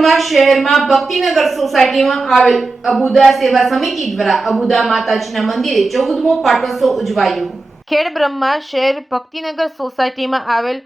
બ્રહ્મા શહેરમાં ભક્તિનગર સોસાયટીમાં આવેલ અબુદા સેવા સમિતિ દ્વારા અબુદા માતાજીના મંદિરે 14મો પાટોત્સવ ઉજવાયો। ખેડ બ્રહ્મા શહેર ભક્તિનગર સોસાયટીમાં આવેલ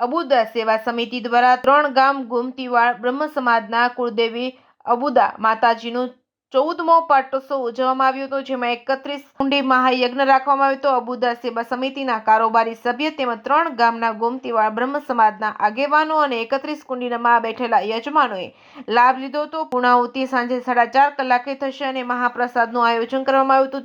અબુદા સેવા સમિતિ દ્વારા 3 ગામ ગોમતીવાડ બ્રહ્મ સમાજના કુળદેવી અબુદા માતાજીનું 14મો પાટોત્સવ ઉજવવામાં આવ્યો હતો, જેમાં 31 કુંડી મહાયજ્ઞ રાખવામાં આવ્યો હતો। અબુદા સેવા સમિતિના કારોબારી સભ્ય તેમજ 3 ગામના ગોમતીવાડ બ્રહ્મ સમાજના આગેવાનો અને 31 કુંડીમાં બેઠેલા યજમાનોએ લાભ લીધો હતો। પૂર્ણાહુતિ સાંજે 4:30 કલાકે થશે અને મહાપ્રસાદનું આયોજન કરવામાં આવ્યું હતું,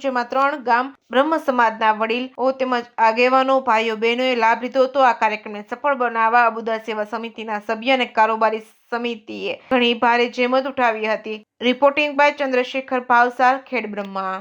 જેમાં 3 ગામ બ્રહ્મ સમાજના વડીલો તેમજ આગેવાનો ભાઈઓ બહેનોએ લાભ લીધો હતો। આ કાર્યક્રમને સફળ બનાવવા અબુદા સેવા સમિતિના સભ્ય અને કારોબારી સમિતિએ ઘણી ભારે જહેમત ઉઠાવી હતી। રિપોર્ટિંગ બાય ચંદ્રશેખર ભાવસાર, ખેડ બ્રહ્મા।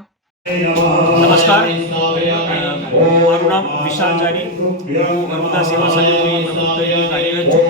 નમસ્કાર, મારું નામ વિશાલ જાની, અબુદા સેવા સમિતિમાં પ્રમુખ તરીકે કાર્યરત છું।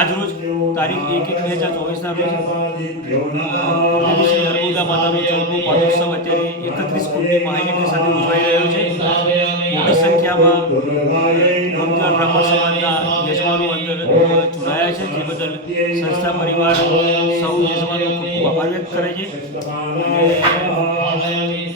આજરોજ તારીખ 1/1/2024ના રોજ શ્રી અબુદા માતાનો 14મો પાટોત્સવ અત્યારે 31 કુંડી મહાયજ્ઞ સાથે ઉજવાઈ રહ્યો છે। મોટી સંખ્યામાં ગોમતીવાડ બ્રાહ્મણ સમાજના યજમાનો અંદર જોડાયા છે, જે બદલ સંસ્થા પરિવાર સૌ યજમાનો ખૂબ આભાર વ્યક્ત કરે છે।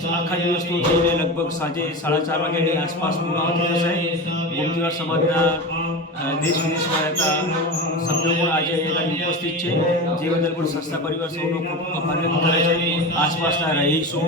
આખા દિવસનું થઈને લગભગ સાંજે 4:30 વાગ્યાની આસપાસ પૂર્ણાહુતિ થશે। ગોમતીવાડ સમાજના દેશ વિદેશમાં રહેતા સભ્યો પણ આજે અહીંયા ઉપસ્થિત છે, જે બદલ પણ સંસ્થા પરિવાર સૌનો ખૂબ આભાર વ્યક્ત કરે છે। આસપાસના રહીશો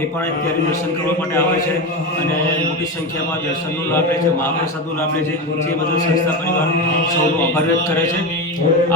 એ પણ અત્યારે દર્શન કરવા માટે આવે છે અને મોટી સંખ્યામાં દર્શનનો લાભ લે છે, મહાપ્રસાદનો લાભ લે છે, જે બદલ સંસ્થા પરિવાર સૌનો આભાર વ્યક્ત કરે છે।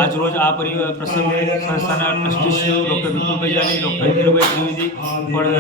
આજરોજ આ પ્રસંગે સંસ્થાના ટ્રસ્ટીશ્રીઓ ડૉક્ટર વિપુલભાઈ જાની, ડૉક્ટર ધીરુભાઈ ત્રિવેદી પણ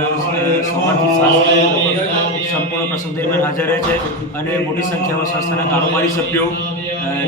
સવારથી સાંજ સંપૂર્ણ પ્રસંગ દરમિયાન હાજર રહે છે અને મોટી સંખ્યામાં સંસ્થાના કારોબારી સભ્યો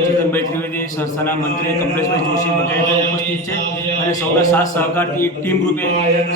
ચેતનભાઈ ત્રિવેદી, સંસ્થાના મંત્રી કમલેશભાઈ જોશી વગેરે પણ ઉપસ્થિત છે અને સૌના સાથ સહકારથી એક ટીમ રૂપે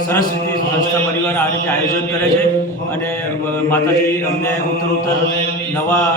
સરસ રીતે સંસ્થા પરિવાર આ રીતે આયોજન કરે છે અને માતાજી અમને ઉત્તરોત્તર નવા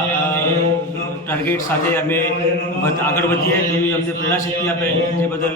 ટાર્ગેટ સાથે અમે આગળ વધીએ એવી અમને પ્રેરણા શક્તિ આપે, જે બદલ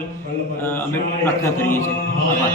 અમે પ્રાર્થના કરીએ છીએ। આભાર।